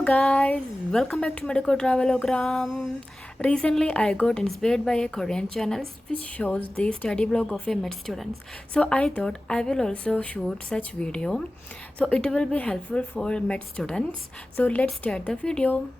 Hello guys, welcome back to Medico Travelogram. Recently I got inspired by a Korean channel which shows the study vlog of a med students. So I thought I will also shoot such video. So it will be helpful for med students. So let's start the video.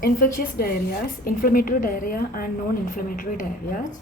Infectious diarrheas, inflammatory diarrhea and non-inflammatory diarrheas.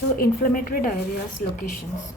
So inflammatory diarrheas locations.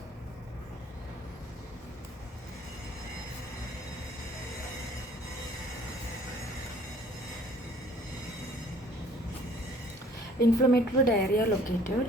Inflammatory diarrhea located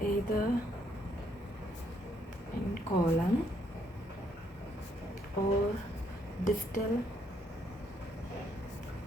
either in colon or distal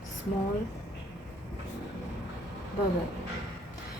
small bowel.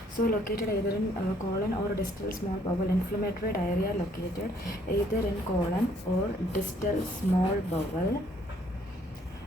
So located either in colon or distal small bowel. Inflammatory diarrhea located either in colon or distal small bowel.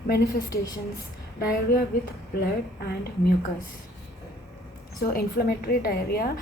Manifestations: diarrhea with blood and mucus. So inflammatory diarrhea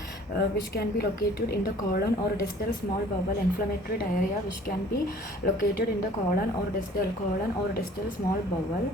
which can be located in the colon or distal small bowel. Inflammatory diarrhea which can be located in the colon or distal small bowel.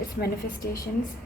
Its manifestations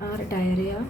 are diarrhea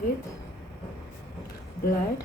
with blood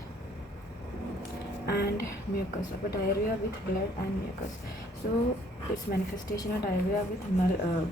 and mucus. Diarrhea with blood and mucus. So its manifestation of diarrhea with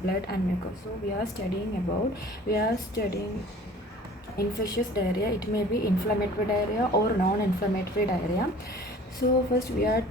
blood and mucus. So we are studying infectious diarrhea. It may be inflammatory diarrhea or non-inflammatory diarrhea. So first we are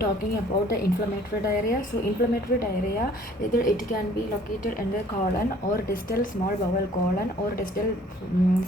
talking about the inflammatory diarrhea. So inflammatory diarrhea, either it can be located in the colon or distal small bowel.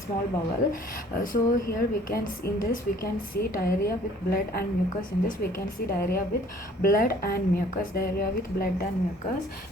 Small bowel. So here we can see diarrhea with blood and mucus. In this we can see diarrhea with blood and mucus.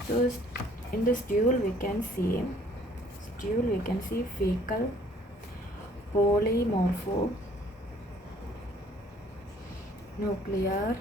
So in the stool we can see fecal polymorpho nuclear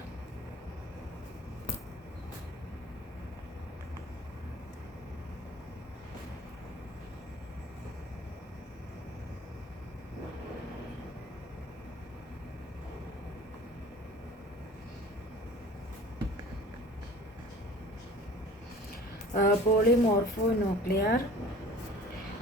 polymorphonuclear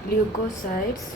leukocytes,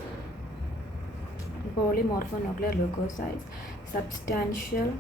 substantial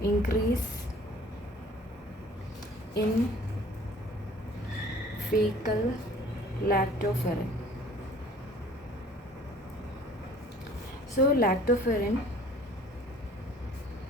increase in fecal lactoferrin. So lactoferrin,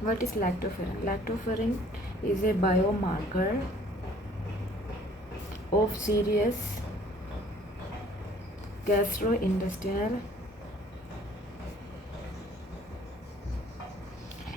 what is lactoferrin? Lactoferrin is a biomarker of serious gastrointestinal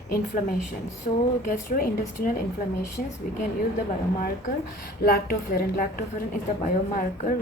inflammation. So gastrointestinal inflammations, we can use the biomarker lactoferrin. Lactoferrin is the biomarker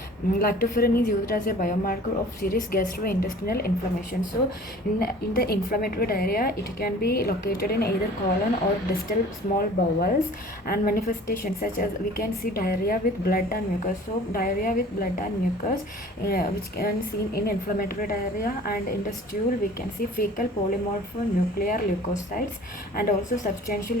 lactoferrin is used as a biomarker of serious gastrointestinal inflammation. So in the inflammatory diarrhea, it can be located in either colon or distal small bowels, and manifestations such as we can see diarrhea with blood and mucus. So diarrhea with blood and mucus which can seen in inflammatory diarrhea, and in the stool we can see fecal polymorphonuclear leukocytes and also substantial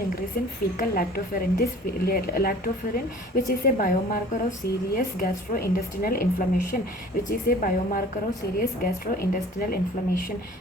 increase in fecal lactoferrin. This lactoferrin, which is a biomarker of serious gastrointestinal inflammation,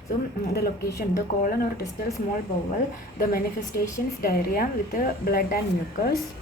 So the location, the colon or distal small bowel. The manifestations: diarrhea with the blood and mucus.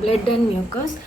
Blood and mucus.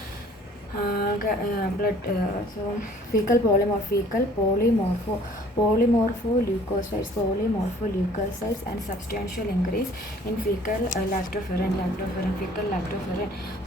So fecal polymorpholeucocytes and substantial increase in fecal lactoferrin.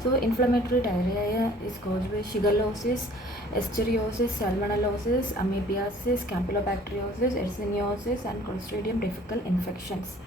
So inflammatory diarrhea is caused by shigellosis, escherichiosis, salmonellosis, amoebiasis, campylobacteriosis, yersiniosis and Clostridium difficile infections.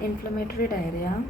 Inflammatory diarrhea,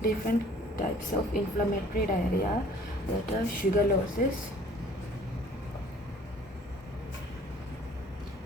different types of inflammatory diarrhea, that are shigellosis,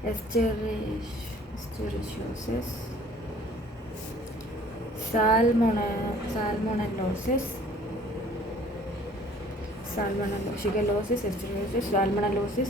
Escherichiosis, salmonellosis, shigellosis, escherichiosis, salmonellosis,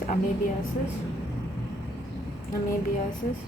amoebiasis,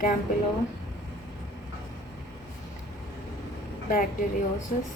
campylobacteriosis,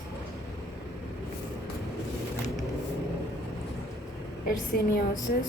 Yersiniosis,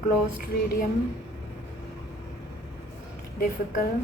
Clostridium difficile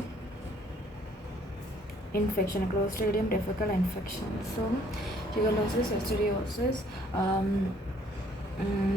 infection, Clostridium difficile infection. So shigellosis, escherichiosis,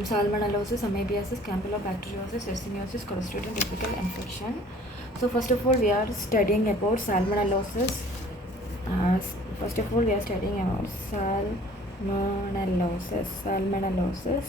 salmonellosis, amoebiasis, campylobacteriosis, yersiniosis, Clostridium difficile infection. So first of all, we are studying about salmonellosis. Salmonellosis,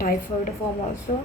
typhoid form also,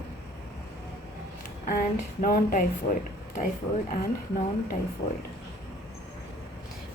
and non-typhoid, typhoid and non-typhoid.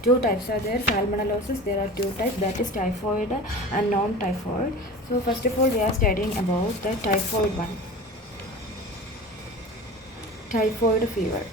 Two types are there. Salmonellosis, there are two types, that is typhoid and non-typhoid. So first of all, we are studying about the typhoid one. Typhoid fever.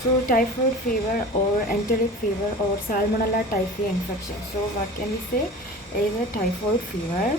So typhoid fever or enteric fever or salmonella typhi infection. So what can we say? Either typhoid fever,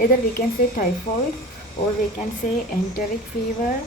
either we can say typhoid or we can say enteric fever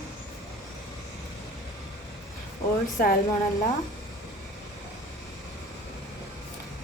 or salmonella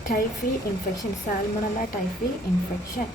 typhi infection, salmonella typhi infection.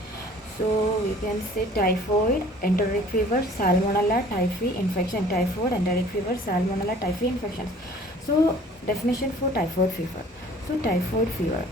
So we can say typhoid, enteric fever, salmonella typhi infection, typhoid, enteric fever, salmonella typhi infections. So definition for typhoid fever. So typhoid fever.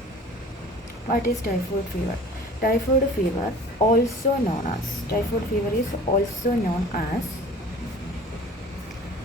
What is typhoid fever? Typhoid fever also known as, typhoid fever is also known as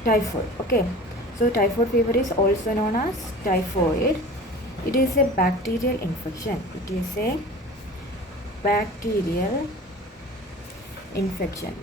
typhoid. Okay. So typhoid fever is also known as typhoid. It is a bacterial infection. It is a bacterial infection.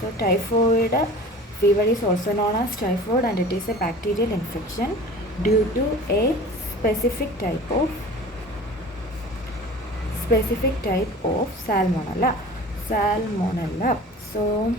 So typhoid fever is also known as typhoid and it is a bacterial infection due to a specific type of salmonella. So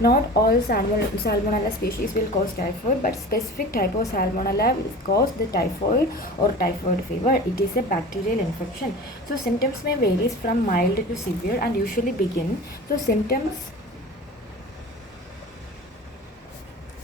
not all salmonella species will cause typhoid, but specific type of salmonella will cause the typhoid or typhoid fever. It is a bacterial infection. So symptoms may vary from mild to severe and usually begin. So symptoms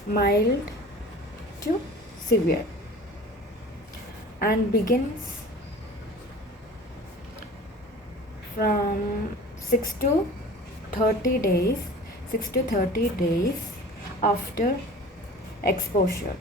mild to severe and begins from 6 to 30 days after exposure.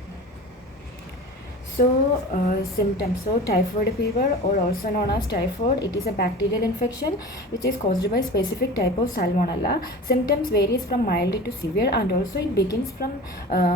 So symptoms. So typhoid fever or also known as typhoid, it is a bacterial infection which is caused by specific type of salmonella. Symptoms varies from mild to severe and also it begins from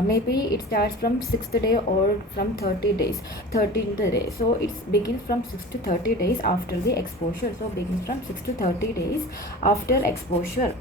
maybe it starts from 6th day or from 13th day. So it begins from 6 to 30 days after the exposure. So begins from 6 to 30 days after exposure.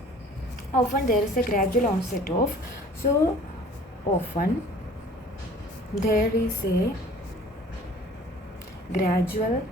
Often there is a gradual onset of, so often there is a gradual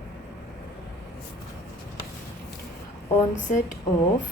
onset of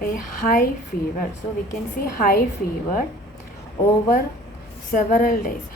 a high fever. So we can see high fever over several days.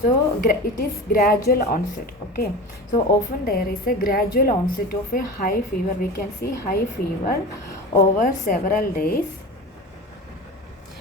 So it is gradual onset. Okay. So often there is a gradual onset of a high fever. We can see high fever over several days.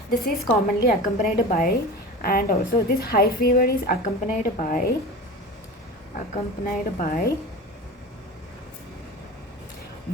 This is commonly accompanied by, and also this high fever is accompanied by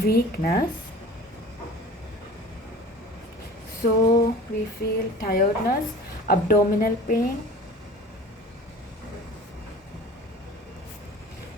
weakness. So we feel tiredness, abdominal pain,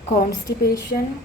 constipation,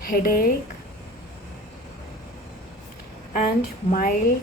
headache, and mild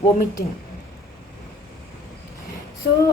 vomiting. So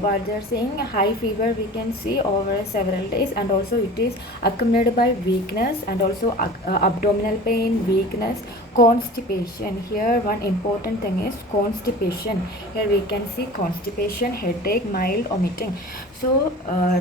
what they are saying, high fever we can see over several days and also it is accompanied by weakness and also abdominal pain, weakness, Constipation. Here one important thing is constipation. Here we can see constipation, headache, mild vomiting. So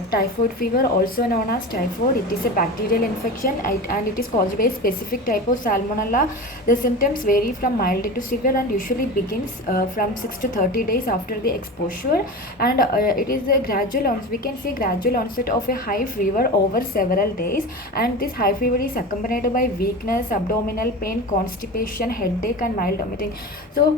typhoid fever, also known as typhoid, it is a bacterial infection and it is caused by a specific type of salmonella. The symptoms vary from mild to severe and usually begins from 6 to 30 days after the exposure, and it is a gradual onset. We can see gradual onset of a high fever over several days, and this high fever is accompanied by weakness, abdominal pain, constipation, headache and mild vomiting. So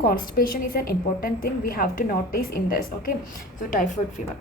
constipation is an important thing we have to notice in this. Okay, so typhoid fever.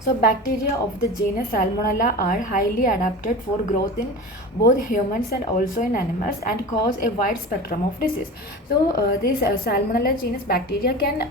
So bacteria of the genus Salmonella are highly adapted for growth in both humans and also in animals and cause a wide spectrum of disease. So this Salmonella genus bacteria can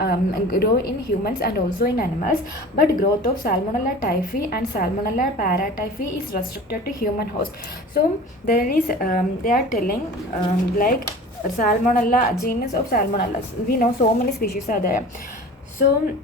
grow in humans and also in animals, but growth of Salmonella typhi and Salmonella paratyphi is restricted to human host. So there is they are telling like Salmonella, genus of Salmonella. We know so many species are there. So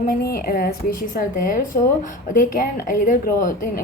many species are there, so they can either grow in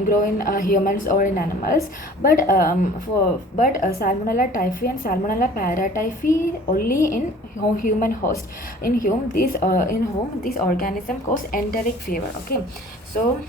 humans or in animals, but Salmonella typhi and Salmonella paratyphi only in human host, in whom this organism cause enteric fever. Okay, so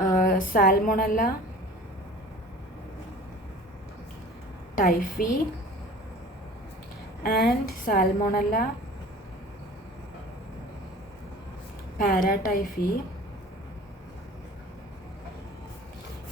Salmonella typhi and Salmonella paratyphi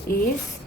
is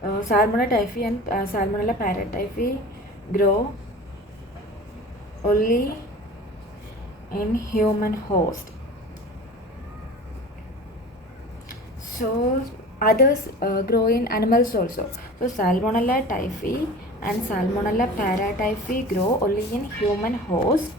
Salmonella typhi and Salmonella paratyphi grow only in human host. So others grow in animals also. So Salmonella typhi and Salmonella paratyphi grow only in human host,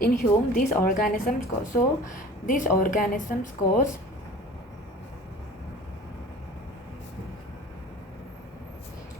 in whom these organisms cause. So these organisms cause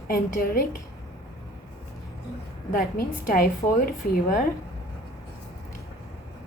enteric, that means typhoid fever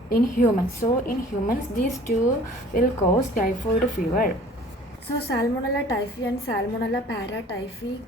in humans. So in humans these two will cause typhoid fever. So Salmonella typhi and Salmonella paratyphi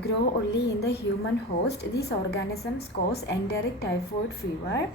grow only in the human host. These organisms cause enteric typhoid fever.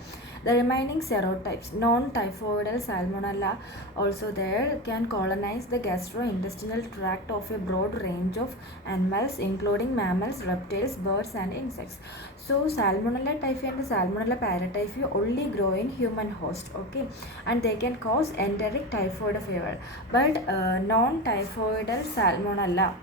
The remaining serotypes, non-typhoidal Salmonella also there, can colonize the gastrointestinal tract of a broad range of animals including mammals, reptiles, birds and insects. So Salmonella typhi and Salmonella paratyphi only grow in human host. Okay, and they can cause enteric typhoid fever, but non-typhoidal Salmonella,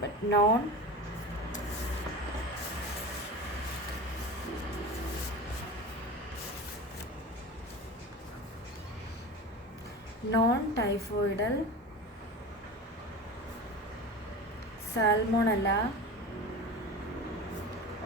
but non-typhoidal Salmonella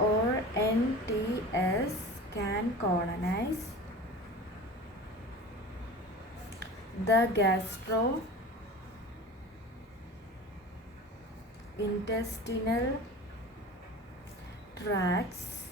or NTS can colonize the gastrointestinal tracts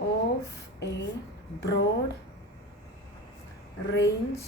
of a broad range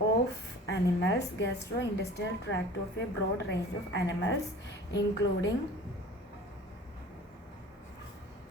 of animals, gastrointestinal tract of a broad range of animals including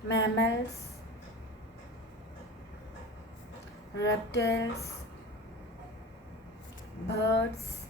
mammals, reptiles, birds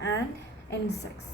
and insects.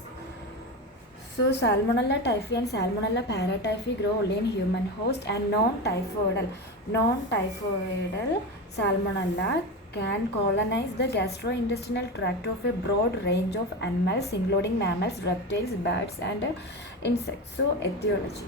So Salmonella typhi and Salmonella paratyphi grow only in human host, and non-typhoidal Salmonella can colonize the gastrointestinal tract of a broad range of animals including mammals, reptiles, birds and insects. So etiology,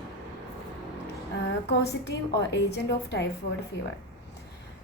causative or agent of typhoid fever.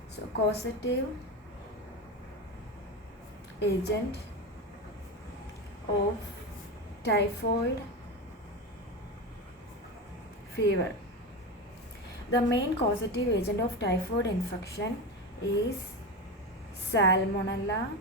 So causative agent of typhoid fever. The main causative agent of typhoid infection is Salmonella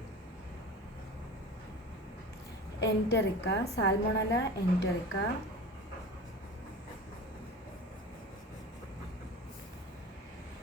enterica,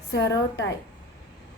serotype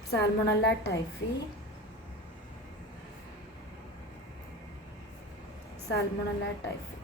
Salmonella typhi Salmonella typhi.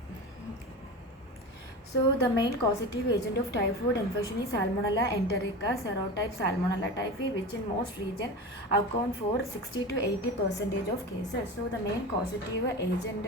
So the main causative agent of typhoid infection is Salmonella enterica serotype Salmonella typhi, which in most regions account for 60 to 80% of cases. So the main causative agent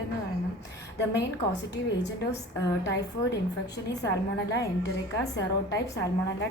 of typhoid infection is Salmonella enterica serotype Salmonella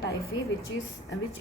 typhi, which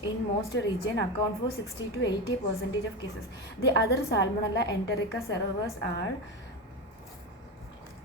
in most regions account for 60 to 80% of cases. The other Salmonella enterica serotypes are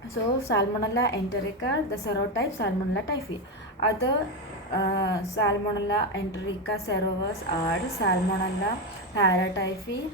Salmonella enterica, the serotype Salmonella typhi. Other Salmonella enterica serotypes are Salmonella paratyphi,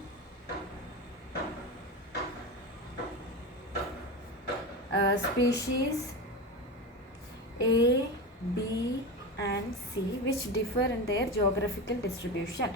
species A, B, and C, which differ in their geographical distribution.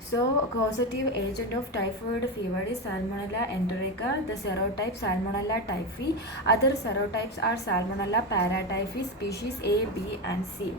So, causative agent of typhoid fever is Salmonella enterica, the serotype Salmonella typhi. Other serotypes are Salmonella paratyphi, species A, B, and C.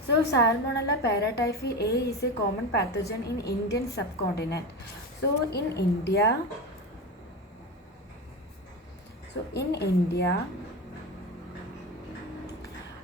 So, Salmonella paratyphi A is a common pathogen in Indian subcontinent. So, in India,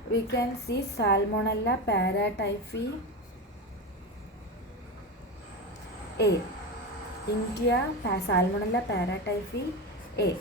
we can see Salmonella paratyphi A. India, Salmonella paratyphi A.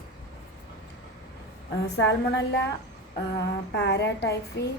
Salmonella paratyphi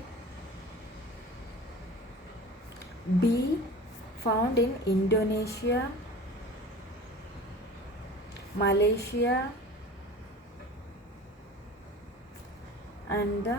B, found in Indonesia, Malaysia, and the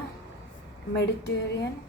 Mediterranean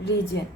region,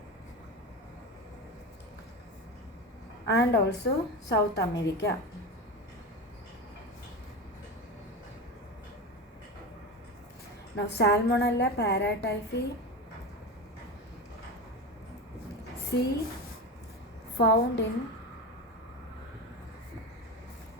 and also South America. Now Salmonella paratyphi C, found in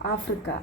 Africa.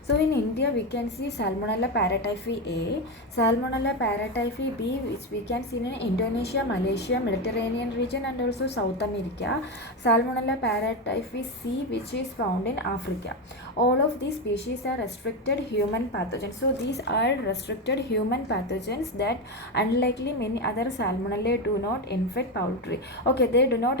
So in India we can see Salmonella paratyphi A, Salmonella paratyphi B, which we can see in Indonesia, Malaysia, Mediterranean region, and also South America. Salmonella paratyphi C, which is found in Africa. All of these species are restricted human pathogens. So these are restricted human pathogens that, unlikely many other Salmonella, do not infect poultry. Okay, they do not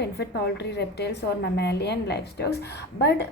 infect poultry, reptiles, or mammalian livestock, but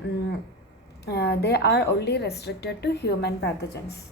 they are only restricted to human pathogens.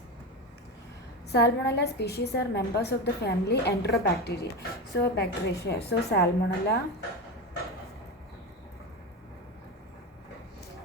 Salmonella species are members of the family Enterobacteria. So bacteria. So Salmonella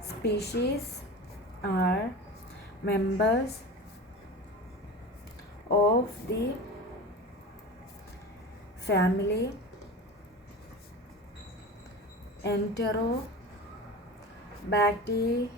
species are members of the family Enterobacteriaceae.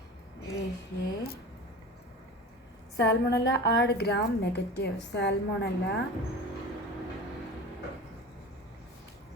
Salmonella are gram negative. Salmonella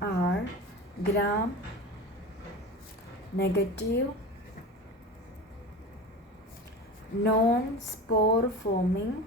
are gram negative, non-spore forming,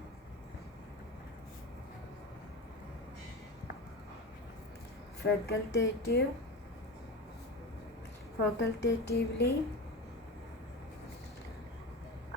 facultatively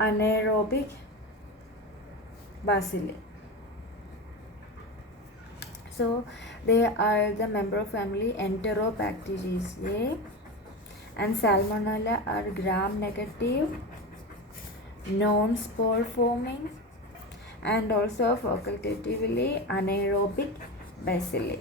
anaerobic bacilli. So they are the member family Enterobacteriaceae, and Salmonella are gram negative, non-spore forming, and also facultatively anaerobic bacilli.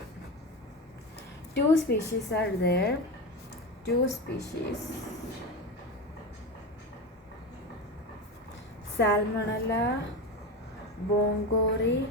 Two species are there. Salmonella bongori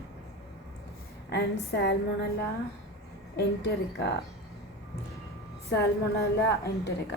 and Salmonella enterica.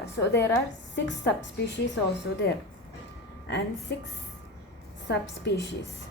So there are 6 subspecies also there, and 6 subspecies.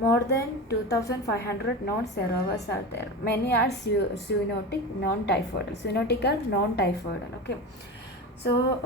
More than 2,500 non-serovirus are there. Many are zoonotic, non-typhoidal. Zoonotic are non-typhoidal. Okay. So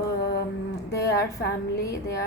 they are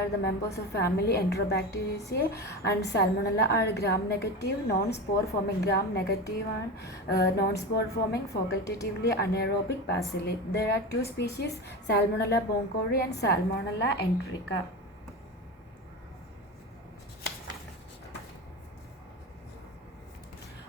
the members of family Enterobacteriaceae, and Salmonella are gram negative non-spore forming and non-spore forming facultatively anaerobic bacilli. There are two species, Salmonella boncori and Salmonella enterica.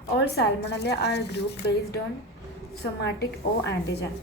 All Salmonella are grouped based on somatic O antigen.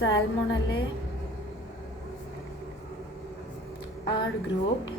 Salmonella are grouped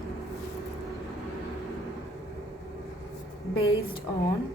based on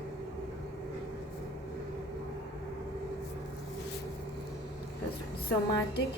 somatic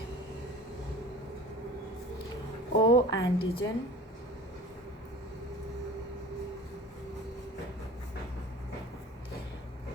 O antigen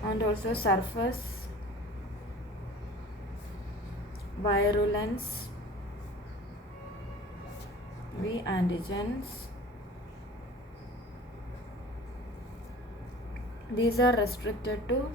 and also surface virulence V antigens. These are restricted to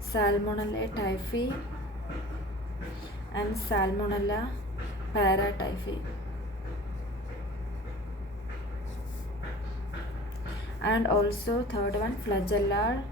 Salmonella typhi and Salmonella paratyphi. And also third one, flagellar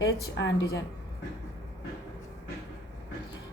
H antigen.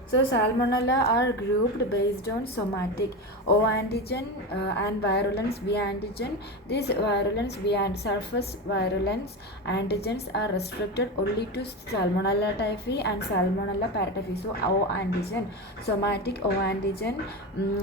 So Salmonella are grouped based on somatic O antigen and virulence V antigen. These virulence V and surface virulence antigens are restricted only to Salmonella typhi and Salmonella paratyphi. So O antigen, somatic O antigen,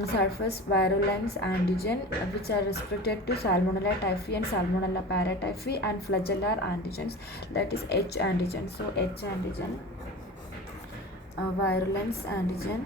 surface virulence antigen, which are restricted to Salmonella typhi and Salmonella paratyphi, and flagellar antigens, that is H antigen. So H antigen, virulence antigen,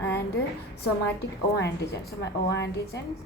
and somatic O antigen. So my O antigens,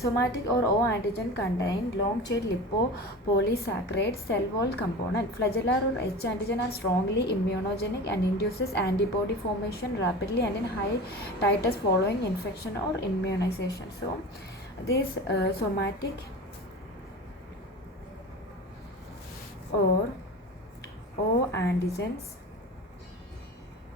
somatic or O antigen contain long chain lipopolysaccharide cell wall component. Flagellar or H antigen are strongly immunogenic and induces antibody formation rapidly and in high titers following infection or immunization. So these somatic or O antigens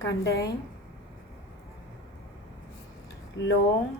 contain long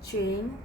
chain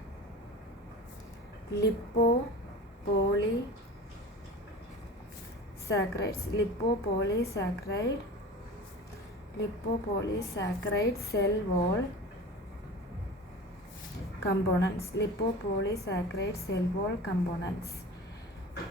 lipopolysaccharide cell wall components.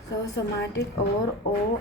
So somatic or O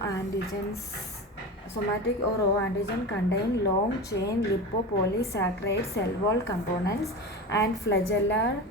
antigen contain long chain lipopolysaccharide cell wall components, and flagellar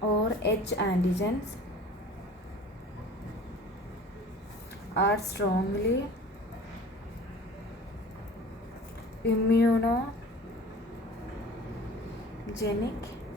or H antigens are strongly immunogenic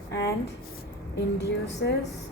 and induces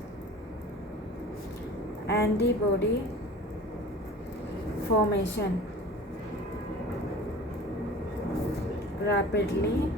antibody formation rapidly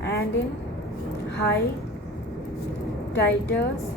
and in high titers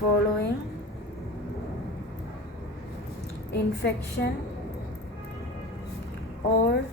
following infection or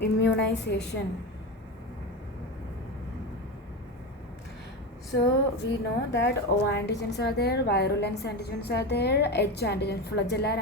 immunization. So we know that O antigens are there, virulence antigens are there, H antigens, flagellar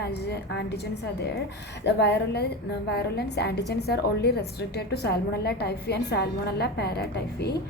antigens are there. The virulence antigens are only restricted to Salmonella typhi and Salmonella paratyphi.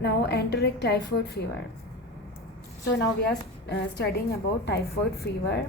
Now enteric typhoid fever. So now we are studying about typhoid fever.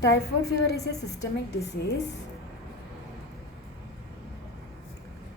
Typhoid fever is a systemic disease.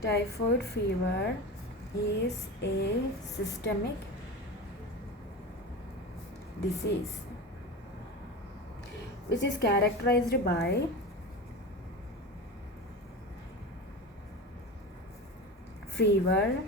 Typhoid fever is a systemic disease which is characterized by fever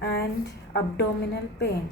and abdominal pain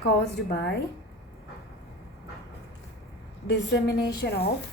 caused by dissemination of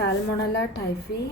Salmonella typhi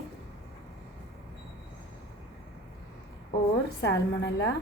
or Salmonella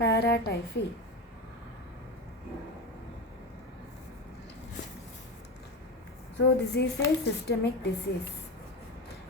paratyphi. So this is a systemic disease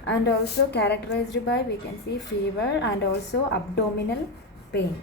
and also characterized by, we can see, fever and also abdominal pain,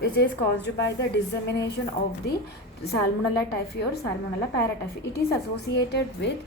which is caused by the dissemination of the Salmonella typhi or Salmonella paratyphi. It is associated with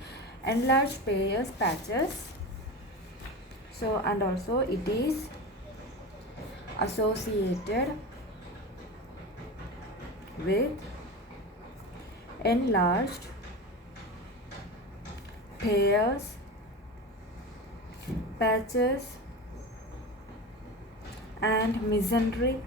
enlarged Peyer's patches. So and also it is associated with enlarged Peyer's patches and mesenteric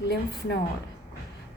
lymph node.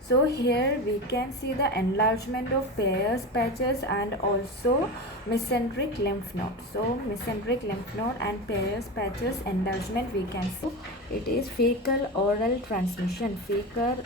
So here we can see the enlargement of Peyer's patches and also mesenteric lymph node. So mesenteric lymph node and Peyer's patches enlargement we can see. It is fecal oral transmission. Fecal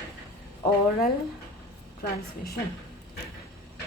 oral transmission.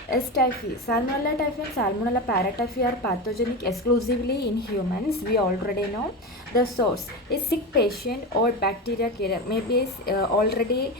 S. typhi. Salmonella typhi and Salmonella paratyphi are pathogenic exclusively in humans. We already know. The source is sick patient or bacteria carrier. Maybe already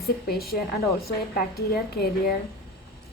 sick patient and also a bacteria carrier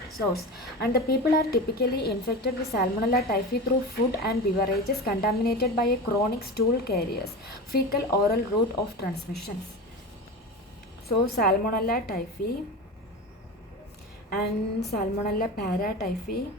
source. And the people are typically infected with Salmonella typhi through food and beverages contaminated by a chronic stool carriers. Fecal oral route of transmissions. So Salmonella typhi and Salmonella paratyphi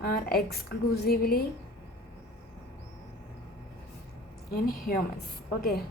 are exclusively in humans. Okay,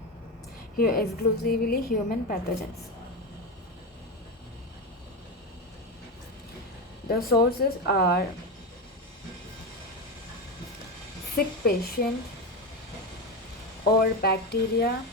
here exclusively human pathogens. The sources are sick patient or bacteria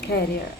carrier.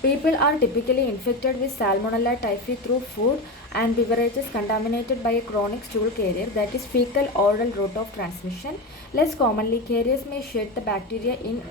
People are typically infected with Salmonella typhi through food and beverages contaminated by a chronic stool carrier, that is fecal oral route of transmission. Less commonly, carriers may shed the bacteria in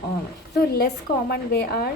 so less common way are,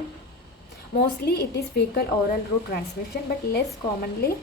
mostly it is fecal oral route transmission, but less commonly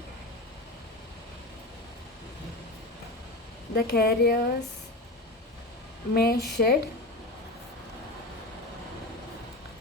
the carriers may shed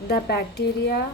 the bacteria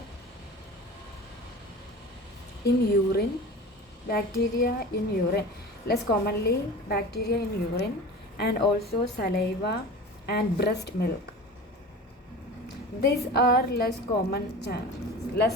in urine. Less commonly bacteria in urine and also saliva and breast milk. These are less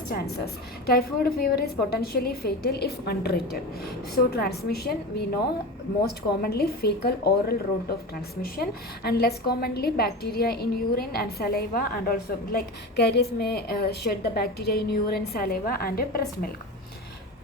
chances. Typhoid fever is potentially fatal if untreated. So transmission, we know most commonly fecal oral route of transmission and less commonly bacteria in urine and saliva, and also like carriers may shed the bacteria in urine, saliva and breast milk.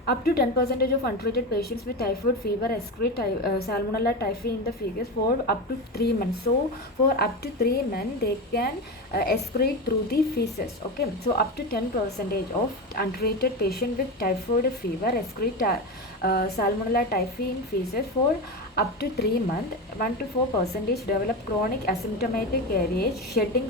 Up to 10% of untreated patients with typhoid fever excrete Salmonella typhi in the feces for up to 3 months. So for up to 3 months they can excrete through the feces. Okay, so up to 10% of untreated patient with typhoid fever excrete Salmonella typhi in feces for up to 3 months. 1 to 4% develop chronic asymptomatic carriage shedding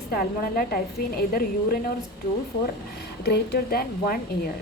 Salmonella typhi in either urine or stool for greater than 1 year.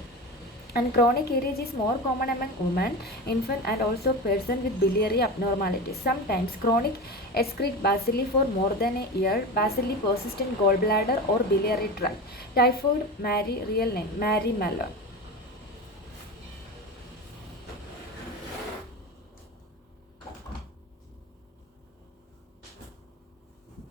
And chronic carriage is more common among women, infant and also person with biliary abnormalities. Sometimes chronic excrete bacilli for more than a year. Bacilli persist in gallbladder or biliary tract. Typhoid Mary, real name Mary Mallon.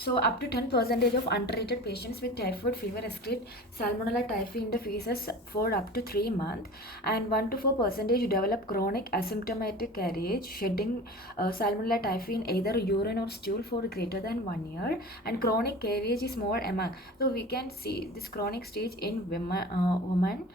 So up to 10% of untreated patients with typhoid fever excrete Salmonella typhi in the feces for up to 3 months, and 1 to 4% develop chronic asymptomatic carriage shedding Salmonella typhi in either urine or stool for greater than 1 year, and chronic carriage is more among. So we can see this chronic stage in women,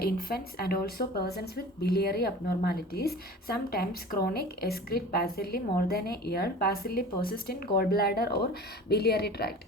infants and also persons with biliary abnormalities. Sometimes chronic excrete bacilli more than a year. Bacilli persist in gallbladder or biliary tract.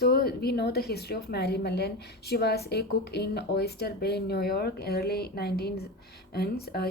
So we know the history of Mary Mullen. She was a cook in Oyster Bay, New York, early 19th.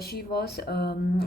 She was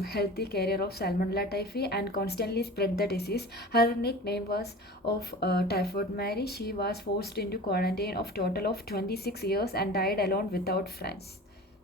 healthy carrier of Salmonella typhi and constantly spread the disease. Her nickname was of Typhoid Mary. She was forced into quarantine of total of 26 years and died alone without friends.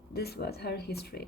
This was her history.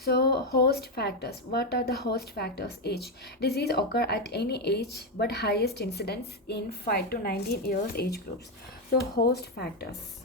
So host factors. What are the host factors? Age. Disease occur at any age but highest incidence in 5 to 19 years age groups. So host factors.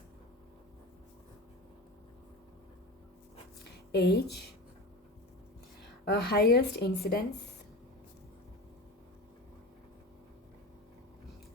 Age. Highest incidence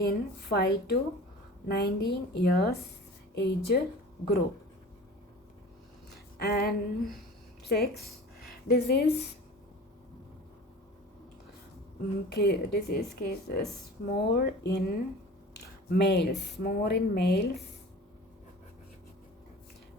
in 5 to 19 years age group. And sex. Disease cases more in males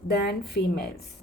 than females.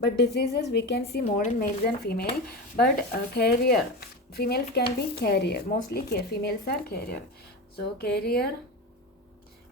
But diseases we can see more in males than female, but carrier, females can be carrier, mostly females are carrier. So carrier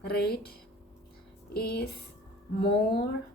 rate is more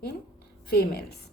in females.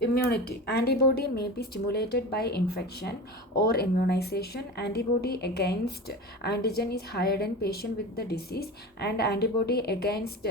Immunity. Antibody may be stimulated by infection or immunization. Antibody against antigen is higher in patient with the disease, and antibody against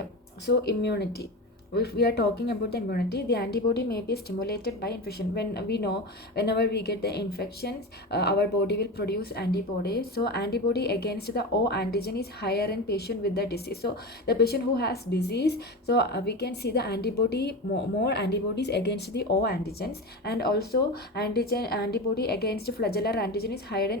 so immunity. If we are talking about the immunity, the antibody may be stimulated by infection. When we know, whenever we get the infections, our body will produce antibodies. So antibody against the O antigen is higher in patient with the disease. So the patient who has disease, so we can see the antibody, more antibodies against the O antigens, and also antibody against flagellar antigen is higher in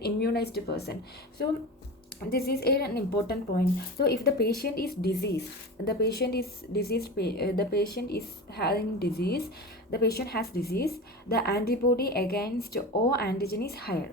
immunized person. So this is an important point. So if the patient is diseased, the patient is having disease, the patient has disease, the antibody against O antigen is higher.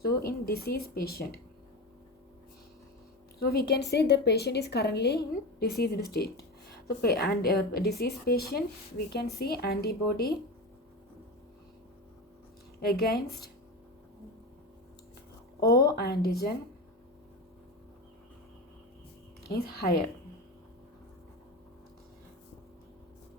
So in diseased patient, so we can say the patient is currently in diseased state. So diseased patient, we can see antibody against O antigen is higher.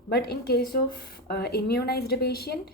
But in case of immunized patient,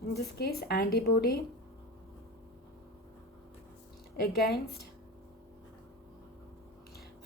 in this case antibody against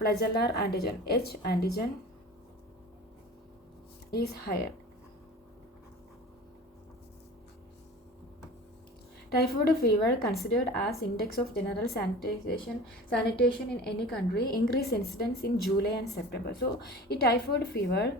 flagellar antigen, H antigen, is higher. Typhoid fever, considered as index of general sanitation in any country, increase incidence in July and September. So in typhoid fever,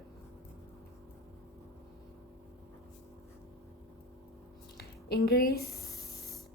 increase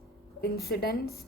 incidence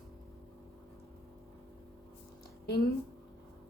in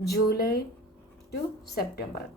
July to September.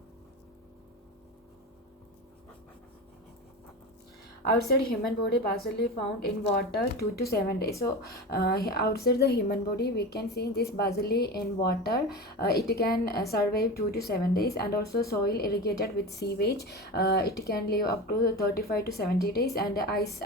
Outside human body, basally found in water 2 to 7 days. So outside the human body, we can see this basally in water. It can survive 2 to 7 days, and also soil irrigated with sewage. It can live up to 35 to 70 days, and the ice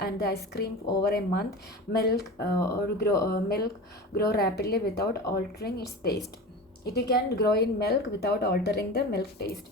cream over a month. Milk grow rapidly without altering its taste. It can grow in milk without altering the milk taste.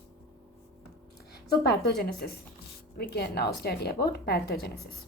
So pathogenesis. We can now study about pathogenesis.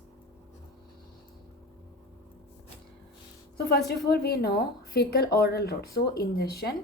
So first of all, we know fecal oral route. So ingestion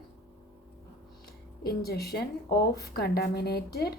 of contaminated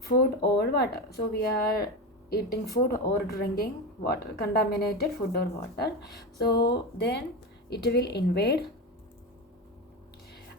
food or water. So we are eating food or drinking water, contaminated food or water. So then it will invade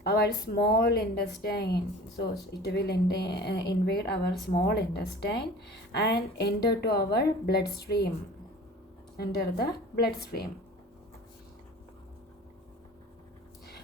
our small intestine. So it will invade our small intestine and enter to our bloodstream. Enter the bloodstream.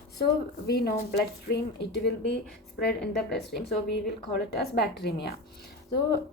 So we know bloodstream, it will be spread in the bloodstream. So we will call it as bacteremia. So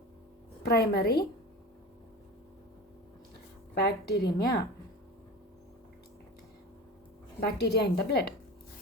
primary bacteremia, bacteria in the blood.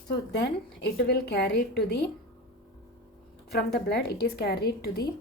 So then it will carry it to the, from the blood it is carried to the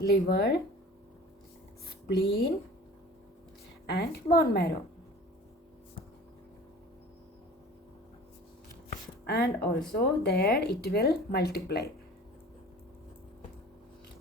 liver, spleen and bone marrow. And also there it will multiply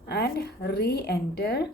and re-enter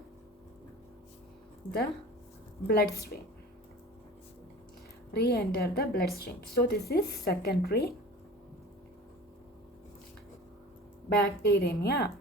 the bloodstream. Re-enter the bloodstream. So this is secondary bacteremia.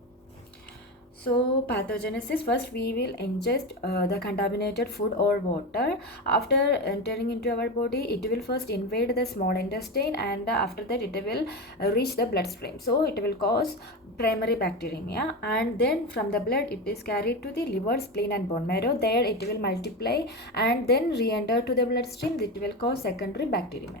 So pathogenesis, first we will ingest the contaminated food or water. After entering into our body, it will first invade the small intestine, and after that it will reach the bloodstream. So it will cause primary bacteremia, and then from the blood it is carried to the liver, spleen and bone marrow. There it will multiply and then re-enter to the bloodstream. It will cause secondary bacteremia.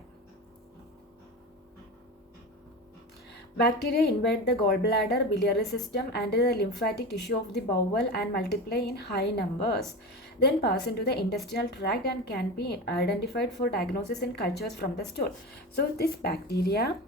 Bacteria invade the gallbladder, biliary system and the lymphatic tissue of the bowel and multiply in high numbers. Then pass into the intestinal tract and can be identified for diagnosis in cultures from the stool. So this bacteria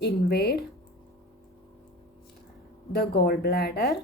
invade the gallbladder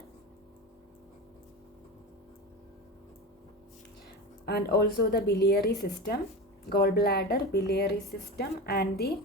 and also the biliary system, gallbladder, biliary system and the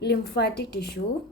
lymphatic tissue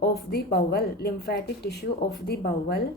of the bowel, lymphatic tissue of the bowel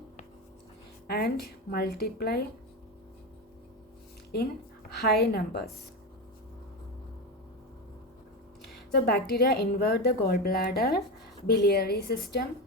and multiply in high numbers. So bacteria invade the gallbladder, biliary system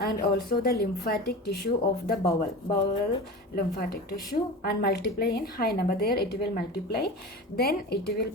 and also the lymphatic tissue of the bowel lymphatic tissue and multiply in high number. There it will multiply, then it will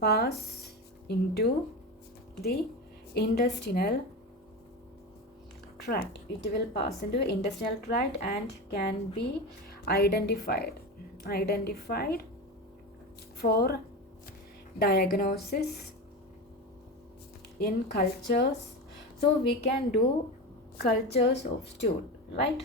pass into the intestinal tract. It will pass into intestinal tract and can be identified for diagnosis in cultures. So we can do cultures of stool, right?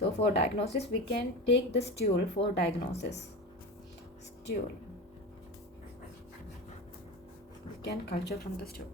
So for diagnosis we can take the stool for diagnosis. Stool, we can culture from the stool.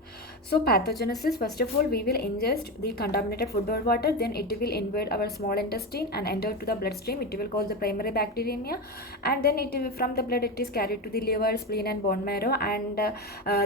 So pathogenesis, first of all we will ingest the contaminated food or water, then it will invade our small intestine and enter to the bloodstream. It will cause the primary bacteremia, and then it will, from the blood it is carried to the liver, spleen and bone marrow, and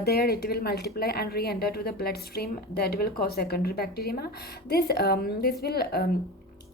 there it will multiply and re-enter to the bloodstream. That will cause secondary bacteremia.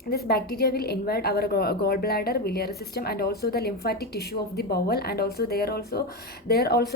This bacteria will invade our gallbladder, biliary system and also the lymphatic tissue of the bowel, and also there also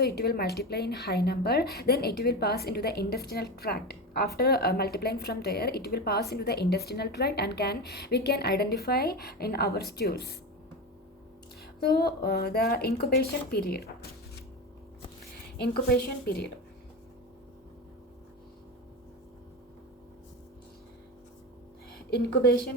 it will multiply in high number. Then it will pass into the intestinal tract. After multiplying from there, it will pass into the intestinal tract and we can identify in our stools. So the incubation period. Incubation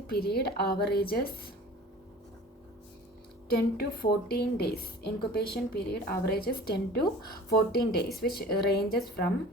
period averages 10 to 14 days. Incubation period averages 10 to 14 days, which ranges from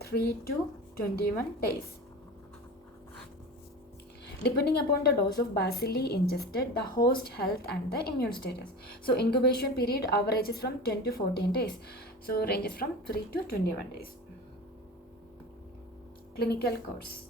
3 to 21 days. Depending upon the dose of bacilli ingested, the host health and the immune status. So incubation period averages from 10 to 14 days. So ranges from 3 to 21 days. Clinical course.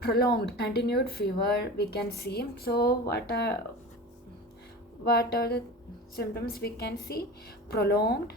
Prolonged continued fever we can see. So what are the symptoms we can see? Prolonged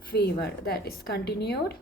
fever, that is continued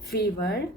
fever,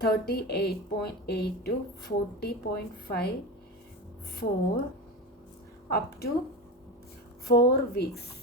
38.8 to 40.5 for up to 4 weeks.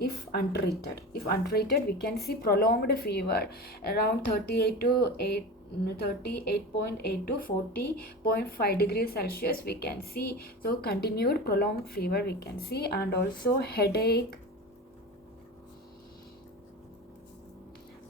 If untreated, we can see prolonged fever around 38.8 to 40.5 degrees Celsius we can see. So continued prolonged fever we can see, and also headache,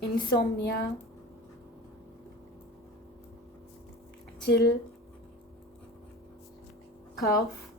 insomnia, chill, cough,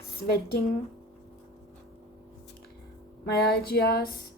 sweating, myalgias,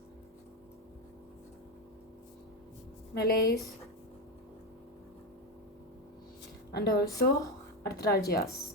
malaise, and also arthralgias.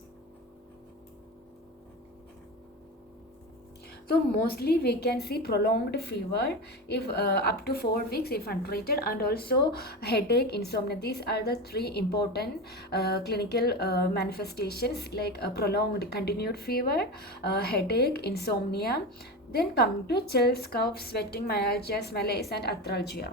So mostly we can see prolonged fever if up to 4 weeks if untreated, and also headache, insomnia. These are the three important clinical manifestations, like prolonged continued fever, headache, insomnia. Then come to chills, cough, sweating, myalgias, malaise, and arthralgia.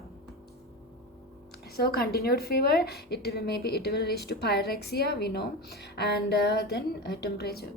So continued fever, it will reach to pyrexia, we know, and then temperature.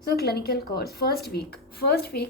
So clinical course, first week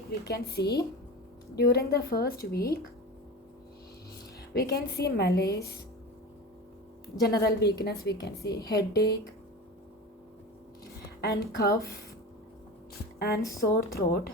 we can see, during the first week we can see malaise, general weakness, we can see headache and cough and sore throat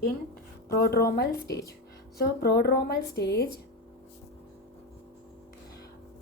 in prodromal stage. So prodromal stage,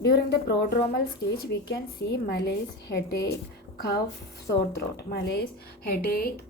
during the prodromal stage we can see malaise, headache, cough, sore throat, malaise, headache,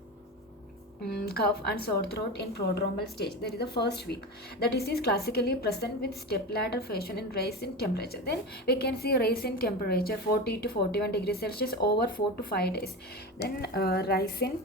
cough and sore throat in prodromal stage. That is the first week. The disease classically present with stepladder fashion in rise in temperature. Then we can see rise in temperature 40 to 41 degrees Celsius over 4 to 5 days. Then rise in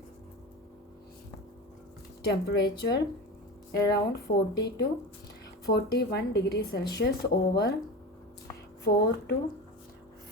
temperature around 40 to 41 degrees Celsius over 4 to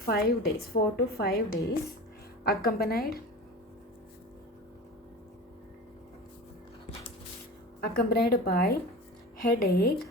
5 days. 4 to 5 days accompanied by headache,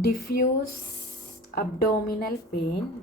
diffuse abdominal pain,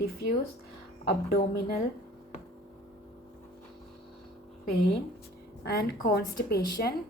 and constipation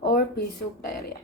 or pea soup diarrhea.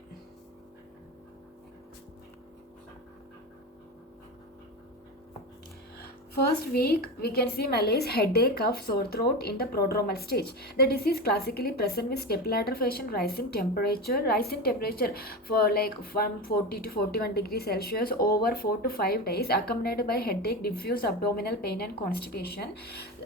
First week we can see malaise, headache, cough, sore throat in the prodromal stage. The disease classically present with stepladder fashion, rise in temperature for like from 40 to 41 degrees Celsius over 4 to 5 days, accompanied by headache, diffuse abdominal pain and constipation.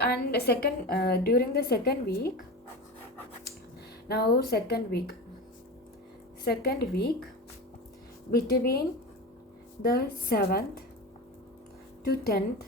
And during the second week, between the 7th to 10th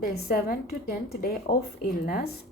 day, 7th to 10th day of illness,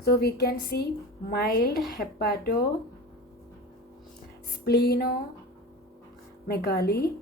so we can see mild hepatosplenomegaly.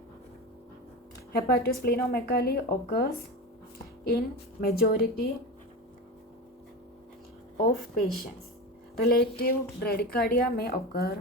Hepatosplenomegaly occurs in majority of patients. Relative bradycardia may occur.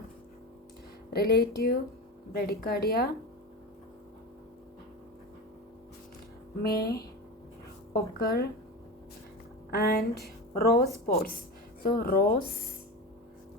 And rose spots. So rose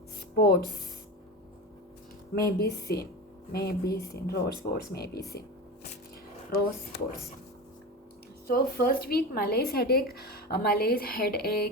spots may be seen. Rose spots may be seen. So first week, malaise, headache,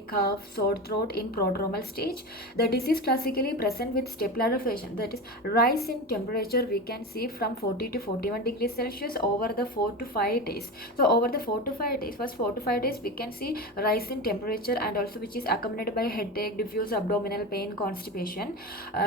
cough, sore throat in prodromal stage. The disease classically present with stepladder fashion, that is rise in temperature we can see from 40 to 41 degrees Celsius over the 4 to 5 days. So over the 4 to 5 days, first 4 to 5 days we can see rise in temperature, and also which is accompanied by headache, diffuse abdominal pain, constipation.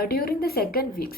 During the second week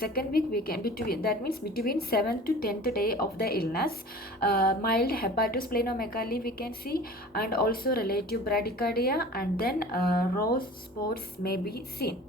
we can between 7th to 10th day of the illness, mild hepatosplenomegaly we can see, and also relative bradycardia, and then rose spots may be seen.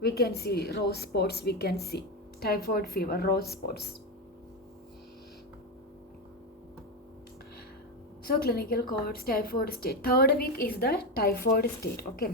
We can see rose spots, we can see typhoid fever, rose spots. So clinical codes, typhoid state. Third week is the typhoid state. Okay,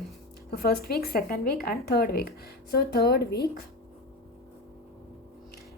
so first week, second week and third week. So third week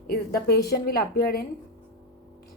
is the patient will appear in,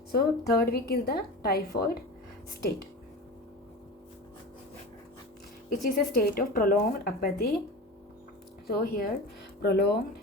so third week is the typhoid state, which is a state of prolonged apathy. So here prolonged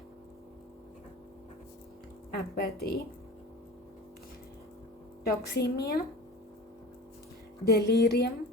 apathy, toxemia, delirium,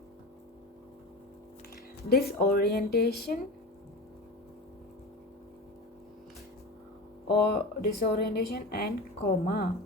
disorientation and coma.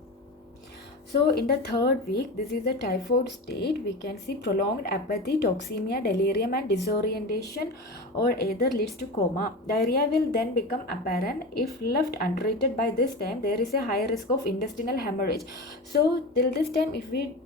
So in the third week, this is the typhoid state. We can see prolonged apathy, toxemia, delirium and disorientation, or either leads to coma. Diarrhea will then become apparent. If left untreated by this time, there is a high risk of intestinal hemorrhage. So till this time, if we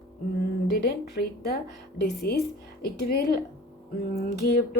didn't treat the disease, it will give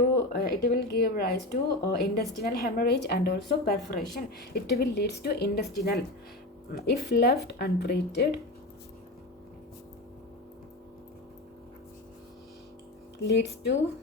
rise to intestinal hemorrhage and also perforation. It will leads to intestinal. If left untreated, leads to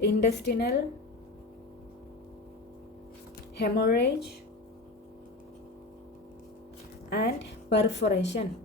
intestinal hemorrhage and perforation.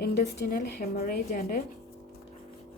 Intestinal hemorrhage and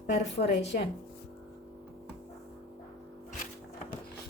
perforation.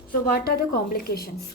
So what are the complications?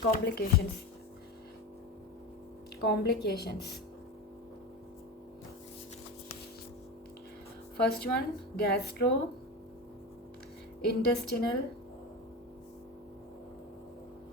First one, gastrointestinal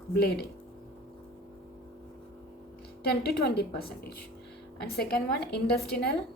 bleeding, 10 to 20%. And second one, intestinal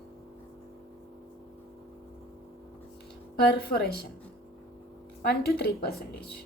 perforation, 1 to 3%.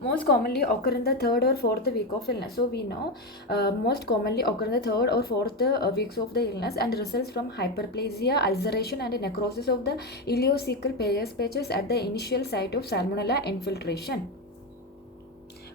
Most commonly occur in the third or fourth week of illness. So we know most commonly occur in the third or fourth weeks of the illness and results from hyperplasia, ulceration and necrosis of the ileocecal Peyer's patches at the initial site of salmonella infiltration.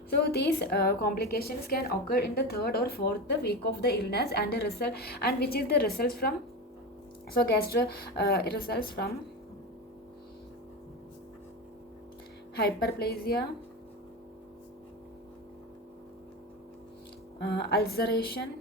So these complications can occur in the third or fourth week of the illness and the result, and which is the results from, so results from hyperplasia, ulceration,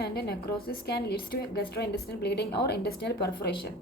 and necrosis can lead to gastrointestinal bleeding or intestinal perforation.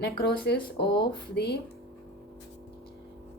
Necrosis of the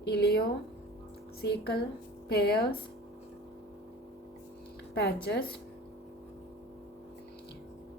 ileocecal Peyer's patches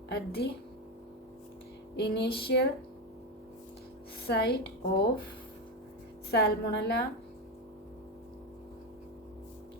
at the initial site of salmonella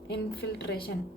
infiltration.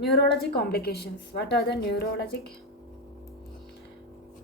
Neurologic complications. What are the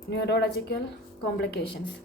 neurological complications?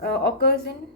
Occurs in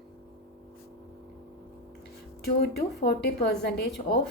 2 to 40% of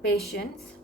patients.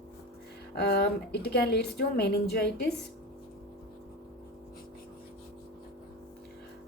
It can lead to meningitis,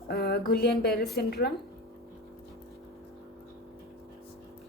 Guillain-Barré syndrome,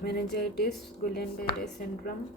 Guillain-Barré syndrome,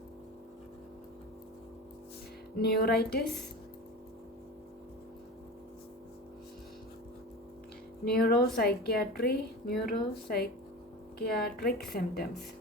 neuritis, neuropsychiatric symptoms.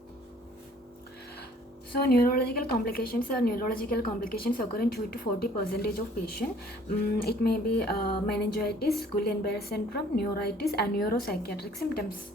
So neurological complications occur in 2 to 40% of patients. It may be meningitis, Guillain-Barré syndrome, neuritis and neuropsychiatric symptoms.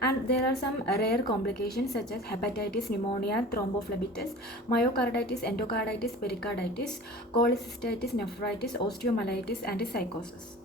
And there are some rare complications such as hepatitis, pneumonia, thrombophlebitis, myocarditis, endocarditis, pericarditis, cholecystitis, nephritis, osteomyelitis and psychosis.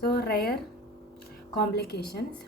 So rare complications: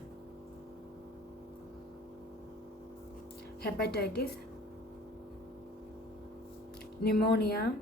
hepatitis, pneumonia,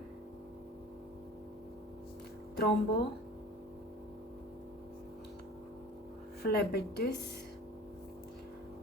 thrombophlebitis,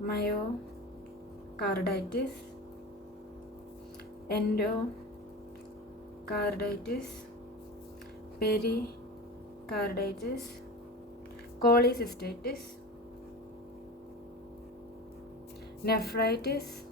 myocarditis, endocarditis, pericarditis, cholecystitis, nephritis,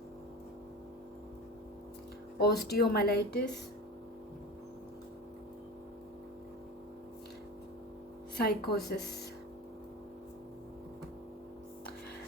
osteomyelitis, psychosis.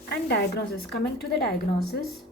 And diagnosis. Coming to the diagnosis,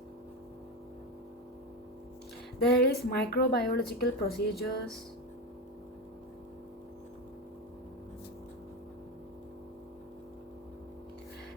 there is microbiological procedures,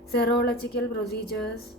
serological procedures,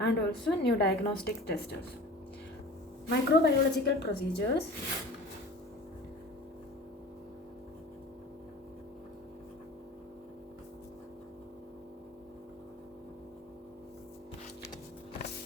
and also new diagnostic tests. Microbiological procedures.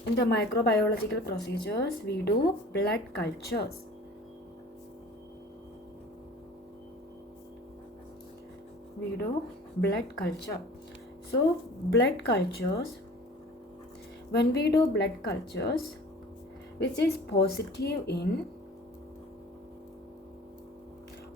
In the microbiological procedures, we do blood cultures. We do blood culture. So blood cultures, when we do blood cultures, which is positive in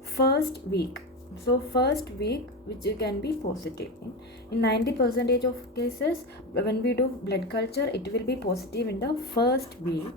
first week. So first week, which can be positive in 90% of cases, when we do blood culture, it will be positive in the first week.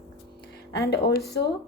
And also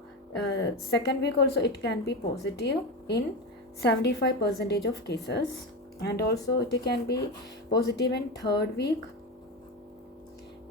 second week also it can be positive in 75% of cases, and also it can be positive in third week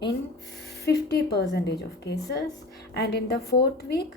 in 50% of cases, and in the fourth week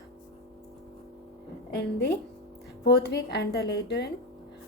and the later in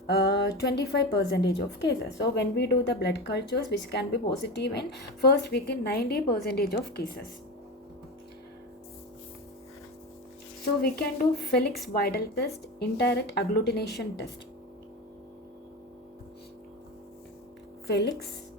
25% of cases. So when we do the blood cultures, which can be positive in first week in 90% of cases. So we can do Felix Vidal test, indirect agglutination test. Felix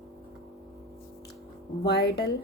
Vidal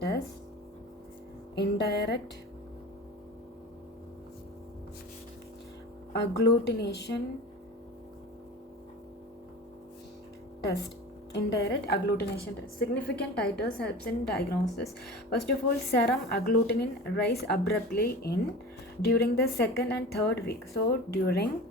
test, indirect agglutination test. Indirect agglutination test. Significant titers helps in diagnosis. First of all, serum agglutinin rise abruptly during the second and third week. So during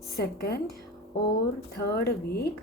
second or third week,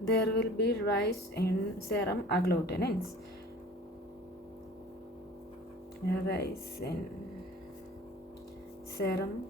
there will be rise in serum agglutinins. Rise in serum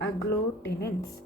agglutinins.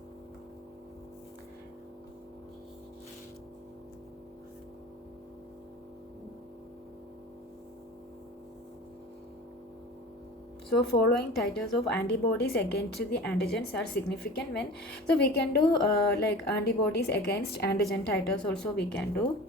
So following titers of antibodies against the antigens are significant when, so we can do like antibodies against antigen titers also we can do.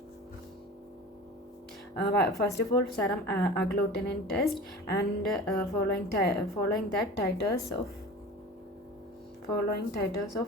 First of all, serum agglutinin test, and following that titers of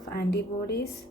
antibodies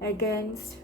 against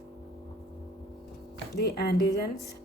the antigens.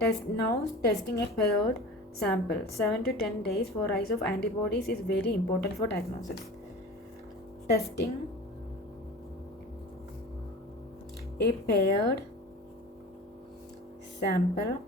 Testing a paired sample 7 to 10 days for rise of antibodies is very important for diagnosis. Testing a paired sample,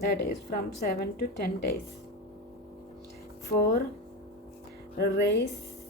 that is from 7 to 10 days, for rise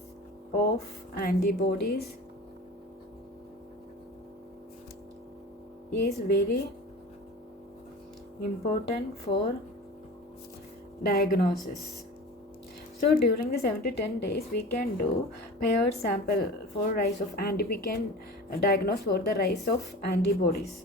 of antibodies is very important for diagnosis. So during the 7 to 10 days, we can do paired sample for rise of we can diagnose for the rise of antibodies.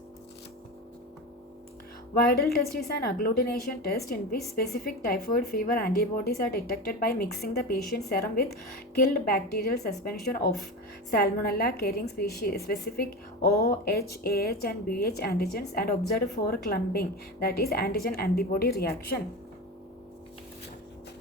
Vidal test is an agglutination test in which specific typhoid fever antibodies are detected by mixing the patient's serum with killed bacterial suspension of Salmonella carrying specific OH, AH and BH antigens and observed for clumping, that is antigen antibody reaction.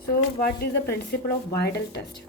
So what is the principle of Vidal test?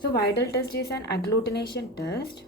So Vidal test is an agglutination test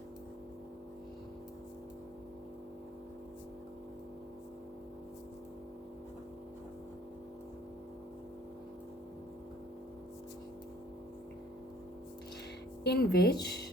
in which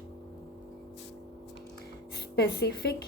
specific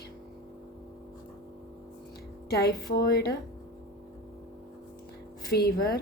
typhoid fever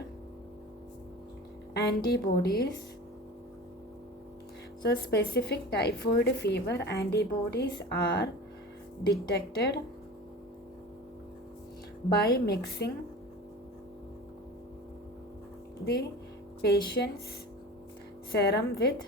antibodies. So specific typhoid fever antibodies are detected by mixing the patient's serum with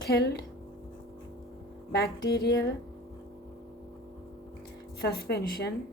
killed bacterial suspension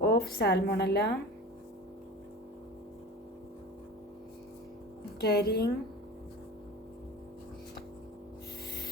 of Salmonella carrying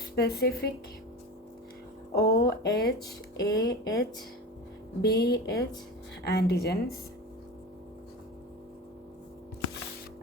specific OH, AH, BH antigens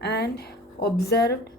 and observed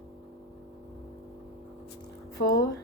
for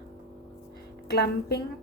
clumping.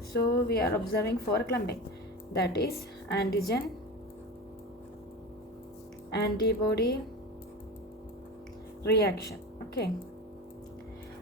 So we are observing for clumping, that is antigen antibody reaction. Okay.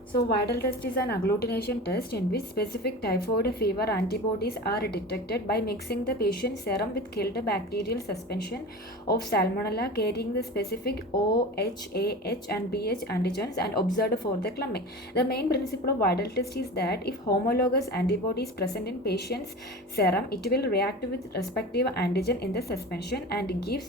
So vital test is an agglutination test in which specific typhoid fever antibodies are detected by mixing the patient's serum with killed bacterial suspension of Salmonella carrying the specific OH, AH and BH antigens and observed for the clumping. The main principle of vital test is that if homologous antibody is present in patient's serum, it will react with respective antigen in the suspension and gives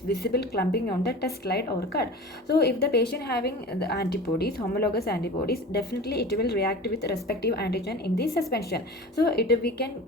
visible clumping on the test slide or card. So if the patient having the antibodies, homologous antibodies, definitely it will react with respective antigen in the suspension. So we can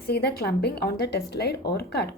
see the clumping on the test slide or card.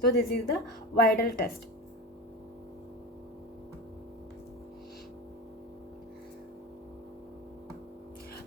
So this is the vital test.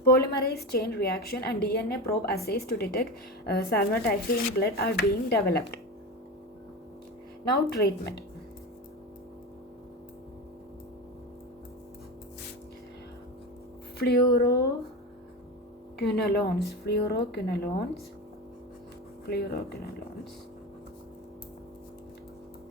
Polymerase chain reaction and DNA probe assays to detect Salmonella typhi in blood are being developed. Now treatment. Fluoroquinolones,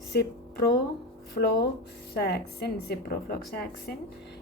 ciprofloxacin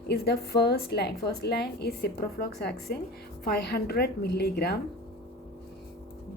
is the first line. First line is ciprofloxacin 500 milligram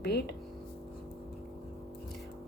bit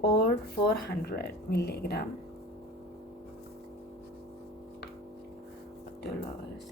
or 400 milligram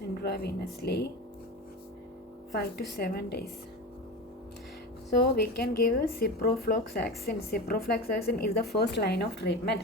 intravenously 5 to 7 days. So we can give ciprofloxacin. Ciprofloxacin is the first line of treatment.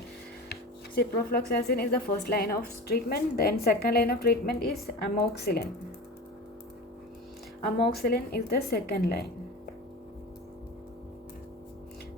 Ciprofloxacin is the first line of treatment. Then second line of treatment is amoxicillin. Amoxicillin is the second line.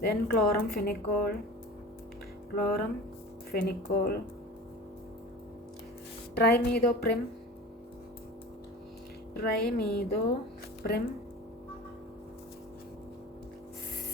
Then chloramphenicol, trimethoprim,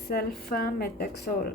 sulfamethoxazole,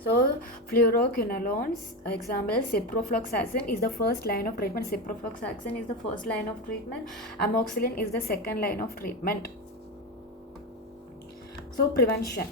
So fluoroquinolones, example ciprofloxacin is the first line of treatment. Ciprofloxacin is the first line of treatment. Amoxicillin is the second line of treatment. So prevention.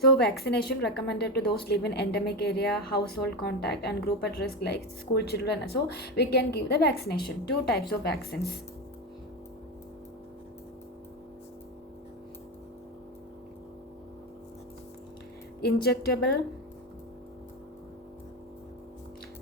So vaccination recommended to those live in endemic area, household contact and group at risk like school children. So we can give the vaccination. 2 types of vaccines. Injectable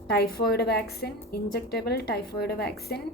typhoid vaccine,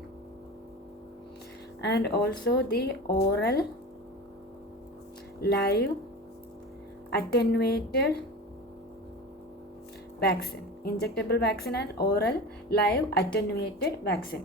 and also the oral live attenuated vaccine. Injectable vaccine and oral live attenuated vaccine.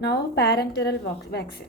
Now parenteral vaccine.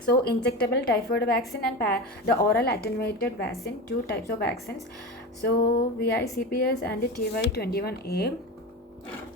So injectable typhoid vaccine and the oral attenuated vaccine, 2 types of vaccines. So VICPS and the TY21A.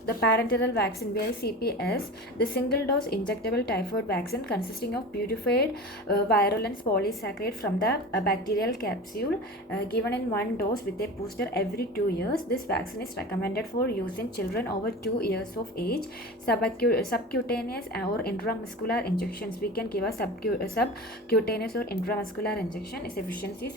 The parenteral vaccine VICPS, the single dose injectable typhoid vaccine consisting of purified virulence polysaccharide from the bacterial capsule given in 1 dose with a booster every 2 years. This vaccine is recommended for use in children over 2 years of age. Subcutaneous or intramuscular injections. We can give a subcutaneous or intramuscular injection. Its efficiency is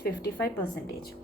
55%.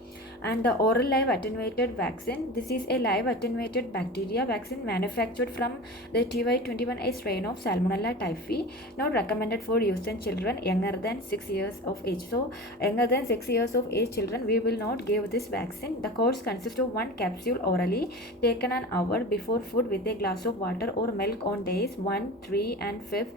And the oral live attenuated vaccine, this is a live attenuated bacteria vaccine manufactured from the TY21A strain of Salmonella typhi, not recommended for use in children younger than 6 years of age. So younger than 6 years of age children, we will not give this vaccine. The course consists of 1 capsule orally taken an hour before food with a glass of water or milk on days 1, 3 and 5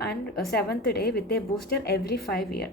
and 7th day with a booster every 5 years.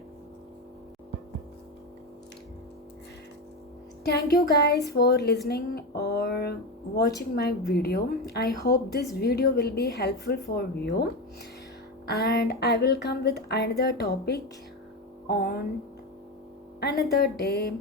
Thank you guys for listening or watching my video. I hope this video will be helpful for you, and I will come with another topic on another day.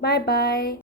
Bye bye.